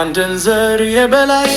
አንድን ዘር የበላይ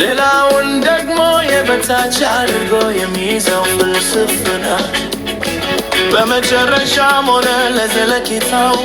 ሌላውን ደግሞ የበታች አድርጎ የሚይዘው ፍልስፍና በመጨረሻም ሆነ ለዘለቄታው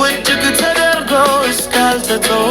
ውድቅ ተደርጎ እስካልተተው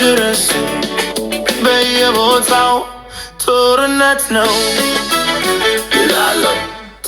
ድረስ በየቦታው ጦርነት ነው ይላለው።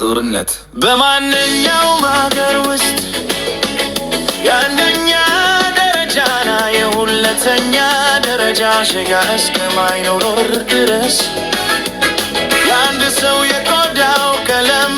ጦርነት በማንኛውም ሀገር ውስጥ የአንደኛ ደረጃና የሁለተኛ ደረጃ ሸጋ እስከማይኖር ድረስ የአንድ ሰው የቆዳው ቀለም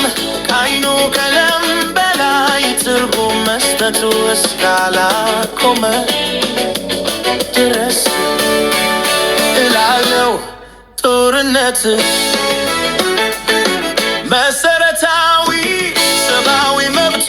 ከዓይኑ ቀለም በላይ ትርጉም መስጠቱ እስካላቆመ ድረስ እላለው ጦርነት መሰረታዊ ሰብአዊ መብት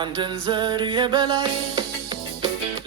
አንድን ዘር የበላይ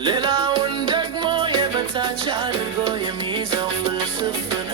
ሌላውን ደግሞ የበታች አድርጎ የሚይዘው ፍልስፍና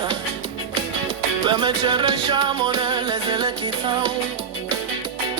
በመጨረሻም ሆነ ለዘለቄታው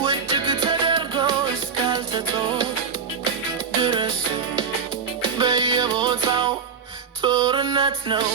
ውድቅ ተደርጎ እስካልተተው ድረስ በየቦታው ጦርነት ነው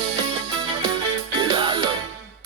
ይላለው።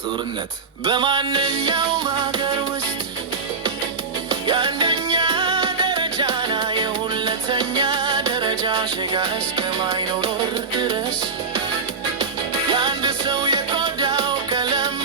ጦርነት በማንኛውም ሀገር ውስጥ የአንደኛ ደረጃና የሁለተኛ ደረጃ ሸጋ እስከማይኖር ድረስ የአንድ ሰው የቆዳው ቀለም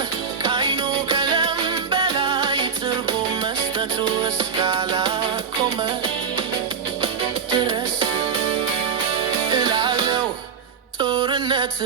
ከዓይኑ ቀለም በላይ ትርጉም መስጠቱ እስካላቆመ ድረስ እላለው ጦርነት